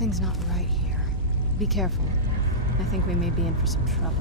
Something's not right here. Be careful. I think we may be in for some trouble.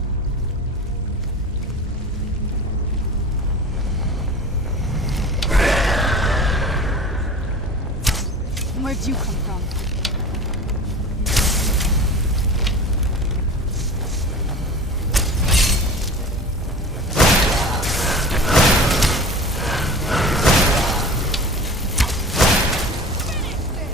Where'd you come from?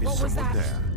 Is someone there?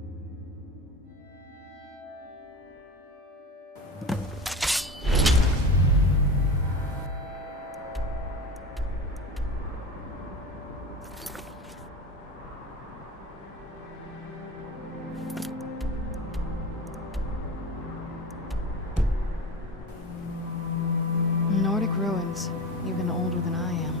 Nordic ruins, even older than I am.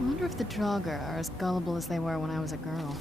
I wonder if the Draugr are as gullible as they were when I was a girl.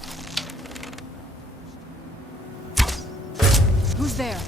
Who's there?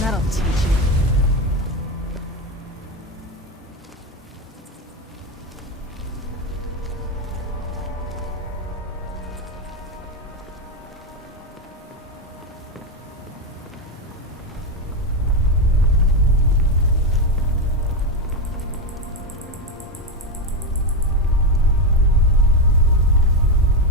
That'll teach you.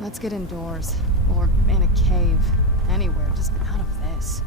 Let's get indoors. Or in a cave. Anywhere, just out of this.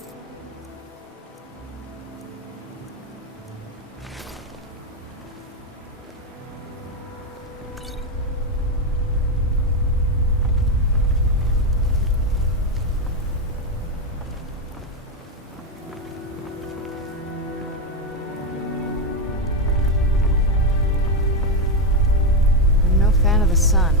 The sun. It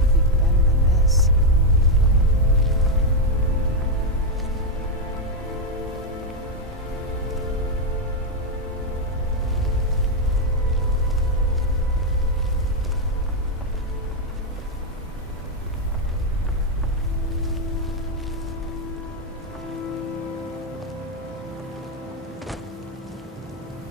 would be better than this.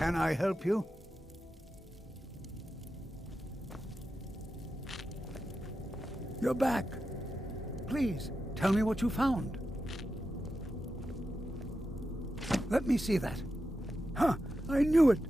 Can I help you? You're back. Please, tell me what you found. Let me see that. Huh, I knew it.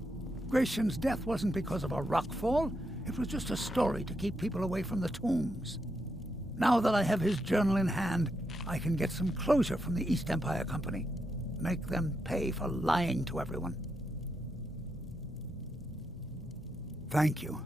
Gratian's death wasn't because of a rockfall. It was just a story to keep people away from the tombs. Now that I have his journal in hand, I can get some closure from the East Empire Company. Make them pay for lying to everyone. Thank you.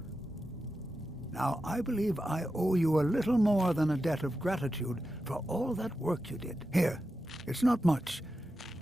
Now, I believe I owe you a little more than a debt of gratitude for all that work you did. Here, it's not much,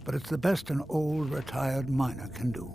but it's the best an old retired miner can do.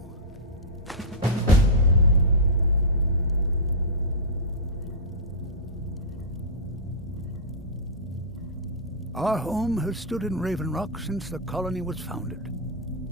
Our home has stood in Raven Rock since the colony was founded.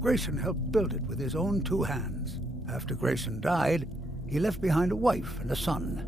Gratian helped build it with his own 2 hands. After Gratian died, he left behind a wife and a son.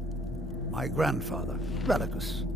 My grandfather, Relicus.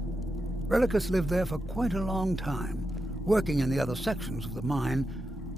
Relicus lived there for quite a long time, working in the other sections of the mine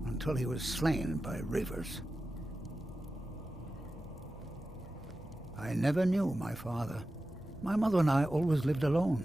until he was slain by reavers. I never knew my father. My mother and I always lived alone.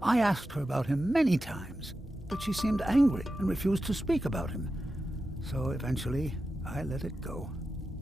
I asked her about him many times, but she seemed angry and refused to speak about him. So eventually, I let it go.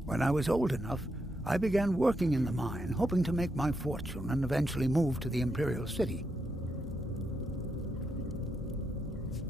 When I was old enough, I began working in the mine, hoping to make my fortune and eventually move to the Imperial City.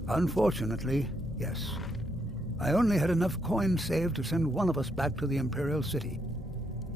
Unfortunately, yes. I only had enough coins saved to send one of us back to the Imperial City.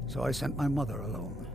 So I sent my mother alone.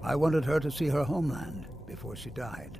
I wanted her to see her homeland before she died.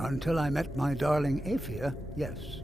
Until I met my darling Aphia, yes.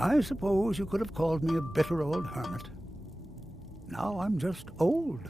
I suppose you could have called me a bitter old hermit. Now I'm just old.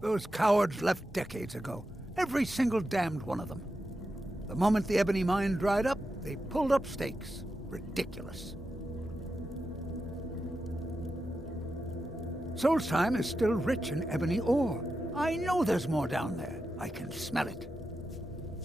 Those cowards left decades ago. Every single damned one of them. The moment the ebony mine dried up, they pulled up stakes. Ridiculous. Solstheim is still rich in ebony ore. I know there's more down there. I can smell it.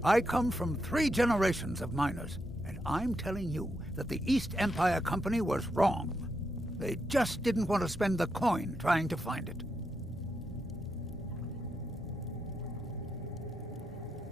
I come from 3 generations of miners, and I'm telling you that the East Empire Company was wrong. They just didn't want to spend the coin trying to find it.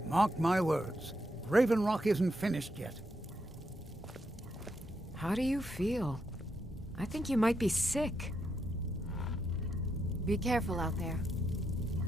Mark my words, Raven Rock isn't finished yet. How do you feel? I think you might be sick. Be careful out there.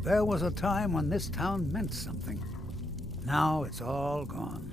There was a time when this town meant something. Now it's all gone.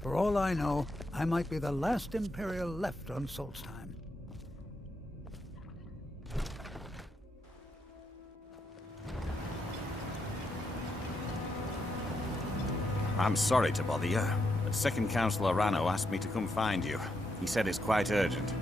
For all I know, I might be the last Imperial left on Solstheim. I'm sorry to bother you, but Second Councilor Rano asked me to come find you. He said it's quite urgent.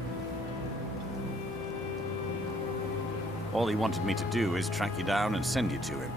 All he wanted me to do is track you down and send you to him.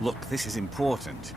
Look, this is important.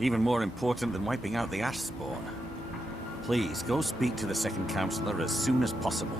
Even more important than wiping out the Ash Spawn. Please, go speak to the Second Councilor as soon as possible.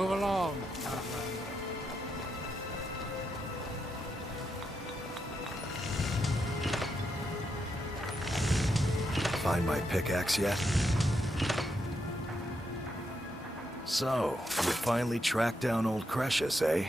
Move along. Find my pickaxe yet? So, you finally tracked down old Crescius, eh?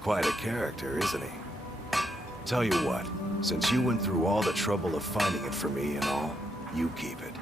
Quite a character, isn't he? Tell you what, since you went through all the trouble of finding it for me and all, you keep it.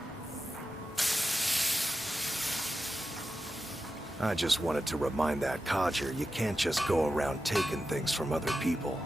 I just wanted to remind that codger you can't just go around taking things from other people.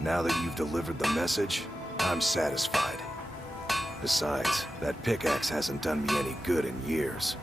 Now that you've delivered the message, I'm satisfied. Besides, that pickaxe hasn't done me any good in years.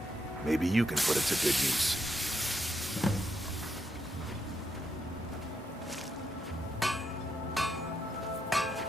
Maybe you can put it to good use.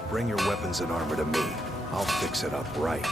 Bring your weapons and armor to me. I'll fix it up right.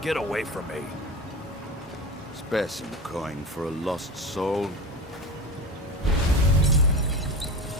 Get away from me. Spare some coin for a lost soul.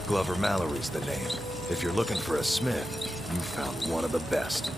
Glover Mallory's the name. If you're looking for a smith, you found one of the best.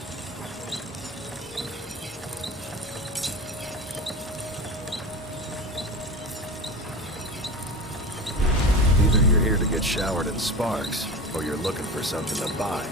Either you're here to get showered in sparks, or you're looking for something to buy.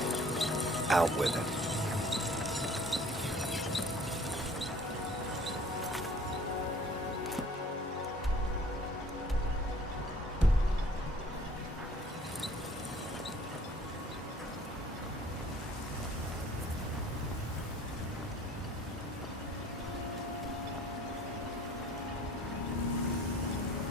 Out with it.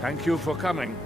Thank you for coming.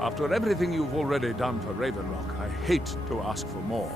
After everything you've already done for Raven Rock, I hate to ask for more,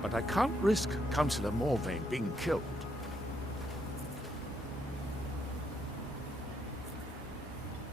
but I can't risk Councilor Morvain being killed.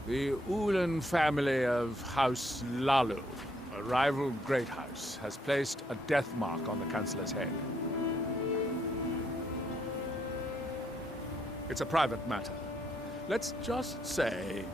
The Ulan family of House Lalu, a rival great house, has placed a death mark on the Councilor's head. It's a private matter. Let's just say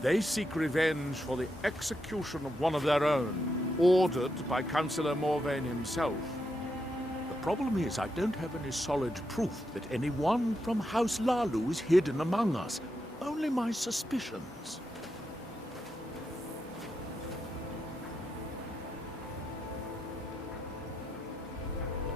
they seek revenge for the execution of one of their own, ordered by Councilor Morvain himself. The problem is I don't have any solid proof that anyone from House Lalu is hidden among us. Only my suspicions.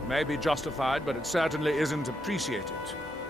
It may be justified, but it certainly isn't appreciated.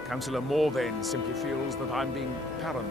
Councilor Morvain simply feels that I'm being paranoid.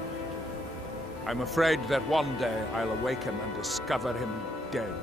I'm afraid that one day I'll awaken and discover him dead.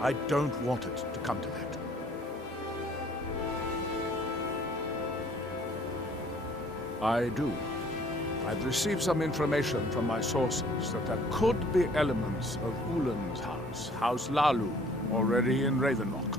I don't want it to come to that. I do. I've received some information from my sources that there could be elements of Ulan's house, House Lalu, already in Raven Rock.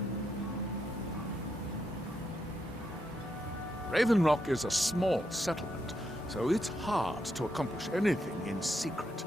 Raven Rock is a small settlement, so it's hard to accomplish anything in secret.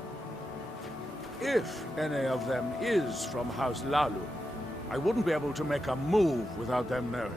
If any of them is from House Lalu, I wouldn't be able to make a move without them knowing.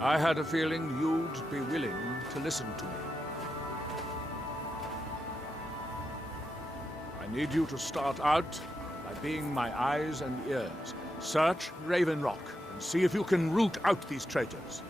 I had a feeling you'd be willing to listen to me. I need you to start out by being my eyes and ears. Search Raven Rock. See if you can root out these traitors.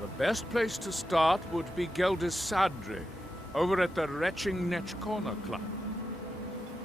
The best place to start would be Geldis Sadri, over at the Retching Netch Corner Club.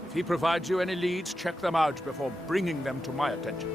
If he provides you any leads, check them out before bringing them to my attention.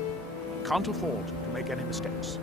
I can't afford to make any mistakes.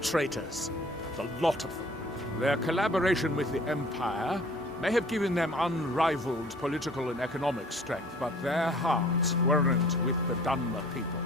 Traitors. The lot of them. Their collaboration with the Empire may have given them unrivaled political and economic strength, but their hearts weren't with the Dunmer people.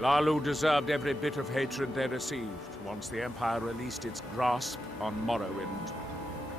Lalu deserved every bit of hatred they received once the Empire released its grasp on Morrowind.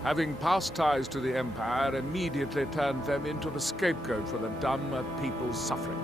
Having past ties to the Empire immediately turned them into the scapegoat for the Dunmer people's suffering.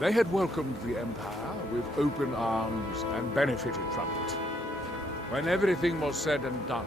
They had welcomed the Empire with open arms and benefited from it. When everything was said and done,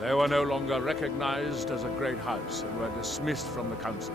they were no longer recognized as a great house and were dismissed from the council.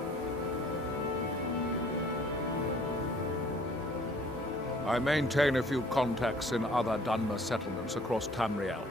I maintain a few contacts in other Dunmer settlements across Tamriel.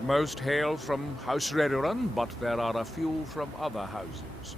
Most hail from House Redoran, but there are a few from other houses.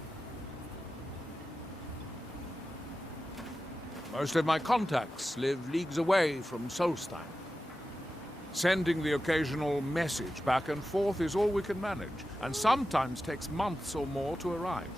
Most of my contacts live leagues away from Solstein. Sending the occasional message back and forth is all we can manage, and sometimes takes months or more to arrive.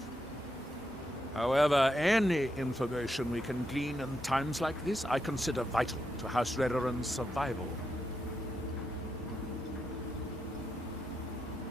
However, any information we can glean in times like this, I consider vital to House Redoran's survival.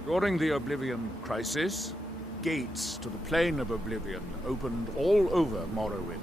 During the Oblivion Crisis, gates to the Plane of Oblivion opened all over Morrowind.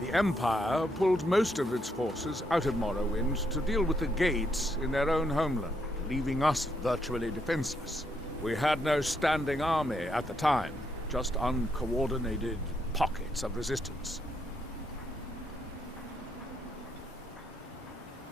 The Empire pulled most of its forces out of Morrowind to deal with the gates in their own homeland, leaving us virtually defenseless. We had no standing army at the time, just uncoordinated pockets of resistance.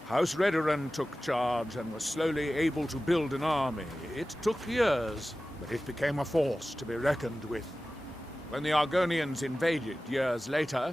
House Redoran took charge and was slowly able to build an army. It took years, but it became a force to be reckoned with. When the Argonians invaded years later,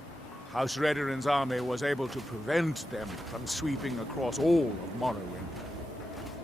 House Redoran's army was able to prevent them from sweeping across all of Morrowind.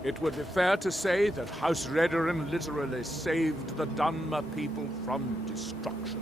It would be fair to say that House Redoran literally saved the Dunmer people from destruction.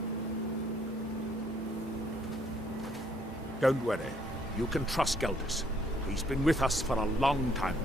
Don't worry, you can trust Geldis. He's been with us for a long time.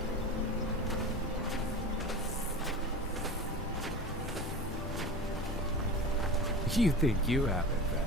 You think you have it bad?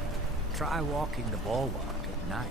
Try walking the bulwark at night.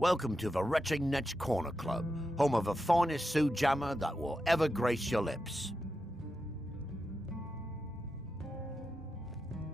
Welcome to the Retching Netch Corner Club, home of the finest Sue Jammer that will ever grace your lips.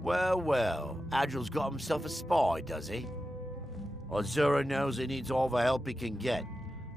Well, well, Adril's got himself a spy, does he? Azura knows he needs all the help he can get.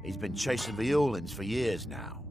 He's been chasing the Ulins for years now.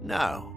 No,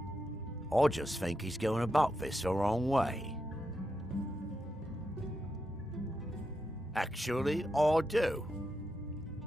I just think he's going about this the wrong way. Actually, I do.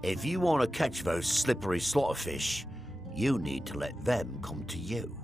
If you want to catch those slippery slaughterfish, you need to let them come to you.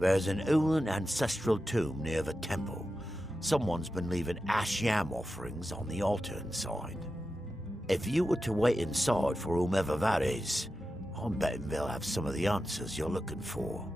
There's an Ulin ancestral tomb near the temple. Someone's been leaving ash yam offerings on the altar inside. If you were to wait inside for whomever that is, I'm betting they'll have some of the answers you're looking for.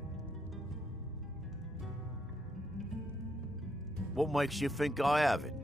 What makes you think I haven't?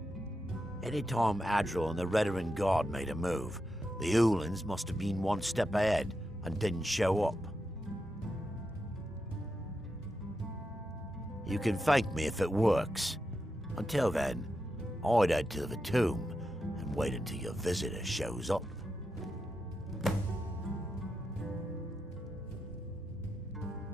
Anytime Adril and the Redoran Guard made a move, the Ulins must have been one step ahead and didn't show up. You can thank me if it works. Until then, I'd head to the tomb and wait until your visitor shows up.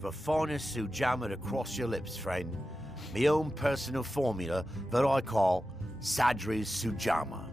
The finest Sujamma to cross your lips, friend. My own personal formula that I call Sadri's Sujamma.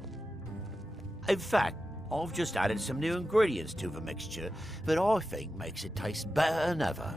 In fact, I've just added some new ingredients to the mixture that I think makes it taste better than ever.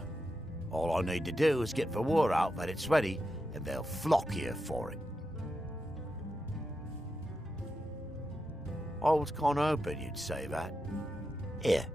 All I need to do is get the word out that it's ready, and they'll flock here for it. I was kind of hoping you'd say that. Here.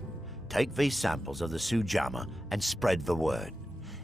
Take these samples of the Sujamma and spread the word.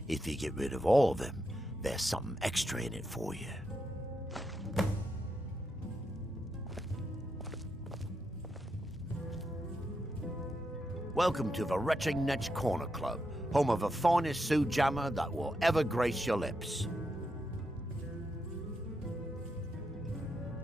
If you get rid of all of them, there's something extra in it for you. Welcome to the Retching Netch Corner Club, home of the finest Sue Jammer that will ever grace your lips.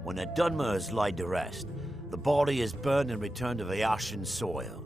When a Dunmer is laid to rest, the body is burned and returned to the ashen soil.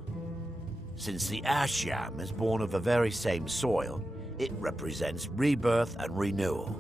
Since the ash yam is born of the very same soil, it represents rebirth and renewal,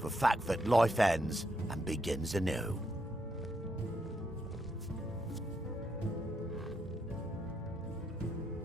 the fact that life ends and begins anew.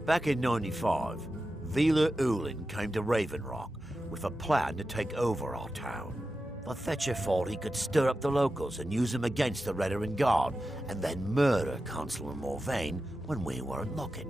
Back in '95, Vila Ulin came to Raven Rock with a plan to take over our town. The Fetcher thought he could stir up the locals and use them against the Redarin Guard, and then murder Councilor Morvain when we weren't looking.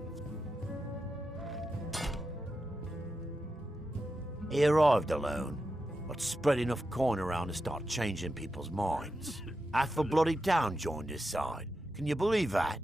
He arrived alone, but spread enough coin around to start changing people's minds. Half the bloody town joined his side. Can you believe that?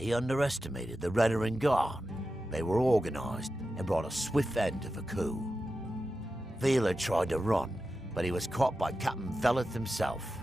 He underestimated the Redarin Guard. They were organized and brought a swift end to the coup. Vila tried to run, but he was caught by Captain Veleth himself.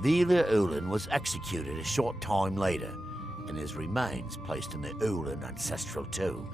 Vila Ulin was executed a short time later, and his remains placed in the Ulin ancestral tomb.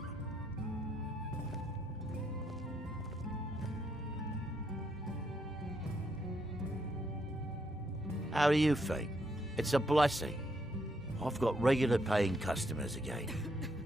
How do you think? It's a blessing. I've got regular paying customers again.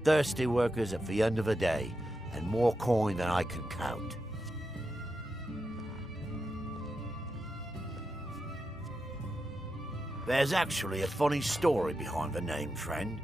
Thirsty workers at the end of the day, and more coin than I can count. There's actually a funny story behind the name, friend.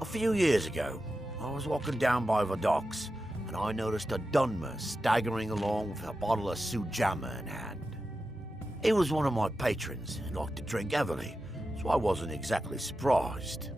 A few years ago, I was walking down by the docks, and I noticed a Dunmer staggering along with a bottle of Sujamma in hand. He was one of my patrons and liked to drink heavily, so I wasn't exactly surprised.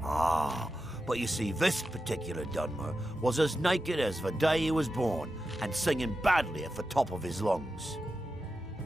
But you see, this particular Dunmer was as naked as the day he was born and singing badly at the top of his lungs.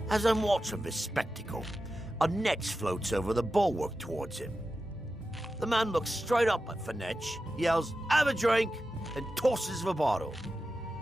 As I'm watching this spectacle, a Netch floats over the bulwark towards him. The man looks straight up at the Netch, yells, "Have a drink," and tosses the bottle.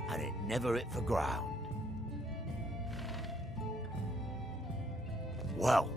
And it never hit the ground. Well,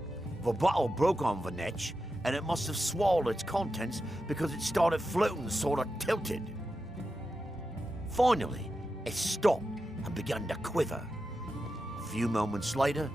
the bottle broke on the Netch, and it must have swallowed its contents because it started floating sort of tilted. Finally, it stopped and began to quiver. A few moments later,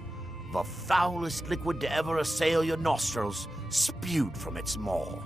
the foulest liquid to ever assail your nostrils spewed from its maw.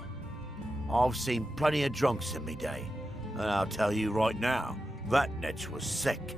I've seen plenty of drunks in me day, and I'll tell you right now, that Netch was sick.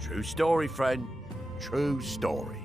True story, friend. True story.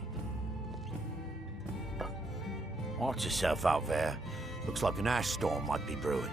Watch yourself out there. Looks like an ash storm might be brewing.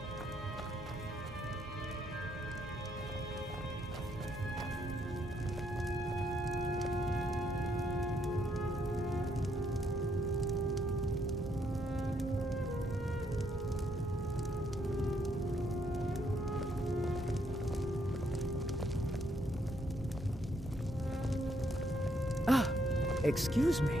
Excuse me.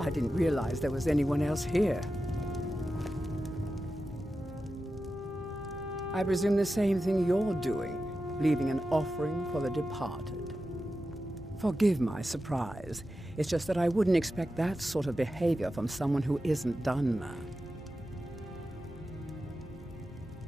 I didn't realize there was anyone else here. I presume the same thing you're doing, leaving an offering for the departed. Forgive my surprise. It's just that I wouldn't expect that sort of behavior from someone who isn't Dunmer.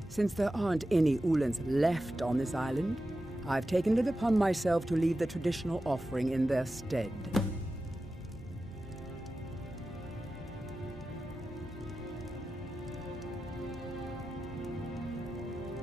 Since there aren't any Ulans left on this island, I've taken it upon myself to leave the traditional offering in their stead.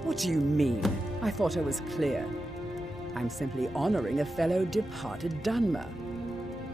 What do you mean? I thought I was clear. I'm simply honoring a fellow departed Dunmer.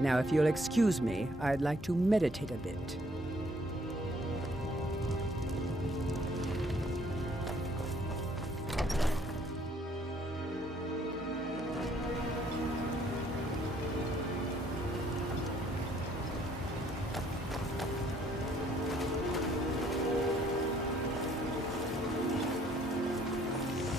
Now, if you'll excuse me, I'd like to meditate a bit.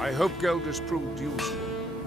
I hope Geldis proved useful.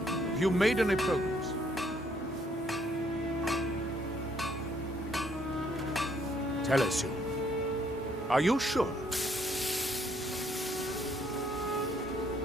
Have you made any progress? Tell us, are you sure?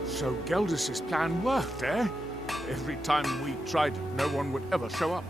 So Geldis' plan worked, eh? Every time we tried it, no one would ever show up.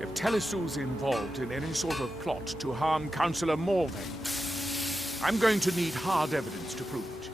If Telesu's involved in any sort of plot to harm Councilor Morvain, I'm going to need hard evidence to prove it.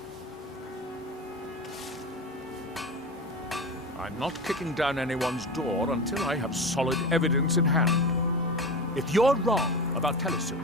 I'm not kicking down anyone's door until I have solid evidence in hand. If you're wrong about Telesu,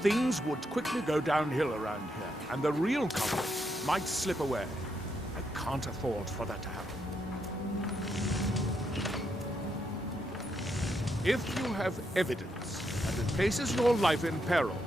things would quickly go downhill around here, and the real culprit might slip away. I can't afford for that to happen. If you have evidence and it places your life in peril,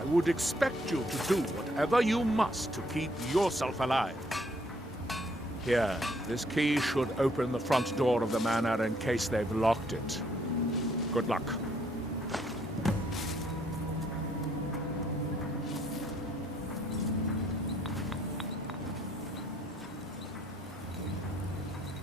I would expect you to do whatever you must to keep yourself alive. Here, this key should open the front door of the manor in case they've locked it. Good luck.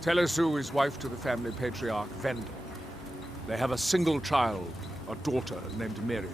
Telesu is wife to the family patriarch, Vendel. They have a single child, a daughter named Miri.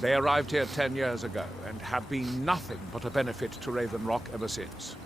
They arrived here 10 years ago and have been nothing but a benefit to Raven Rock ever since.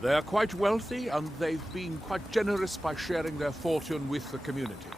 They are quite wealthy, and they've been quite generous by sharing their fortune with the community.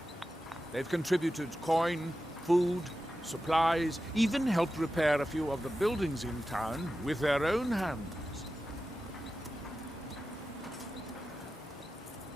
They've contributed coin, food, supplies, even helped repair a few of the buildings in town with their own hands.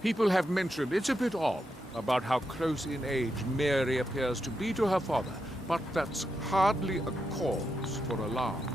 People have mentioned it's a bit odd about how close in age Mary appears to be to her father, but that's hardly a cause for alarm.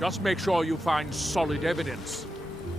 Just make sure you find solid evidence.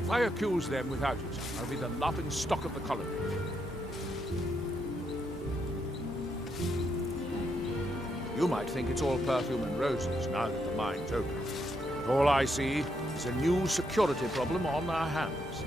If I accuse them without it, I'll be the laughing stock of the colony. You might think it's all perfume and roses now that the mine's open. But all I see is a new security problem on our hands.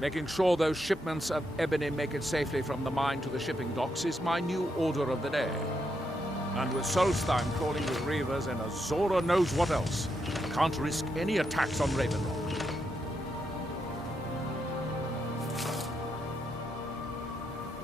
Making sure those shipments of ebony make it safely from the mine to the shipping docks is my new order of the day. And with Solstein crawling with reavers and Azora knows what else, I can't risk any attacks on Raven Rock.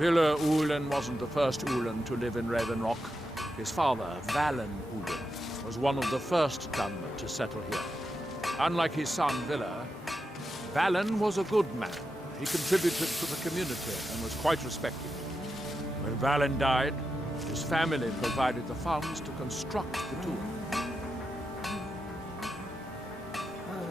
Villa Ulen wasn't the first Ulen to live in Raven Rock. His father, Valen Ulen, was one of the first Dunmer to settle here. Unlike his son, Villa, Valen was a good man. He contributed to the community and was quite respected. When Valen died, his family provided the funds to construct the tomb.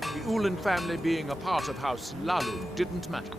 The Ulen family being a part of House Lalu didn't matter.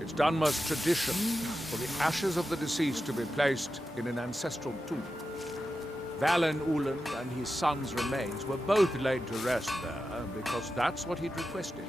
It's Dunmer's tradition for the ashes of the deceased to be placed in an ancestral tomb. Valen Ulen and his son's remains were both laid to rest there because that's what he'd requested.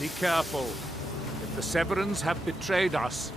Be careful. If the Severans have betrayed us,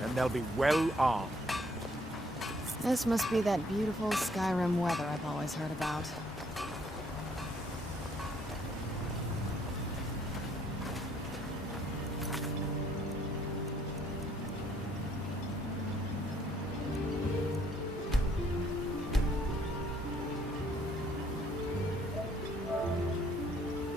then they'll be well armed. This must be that beautiful Skyrim weather I've always heard about.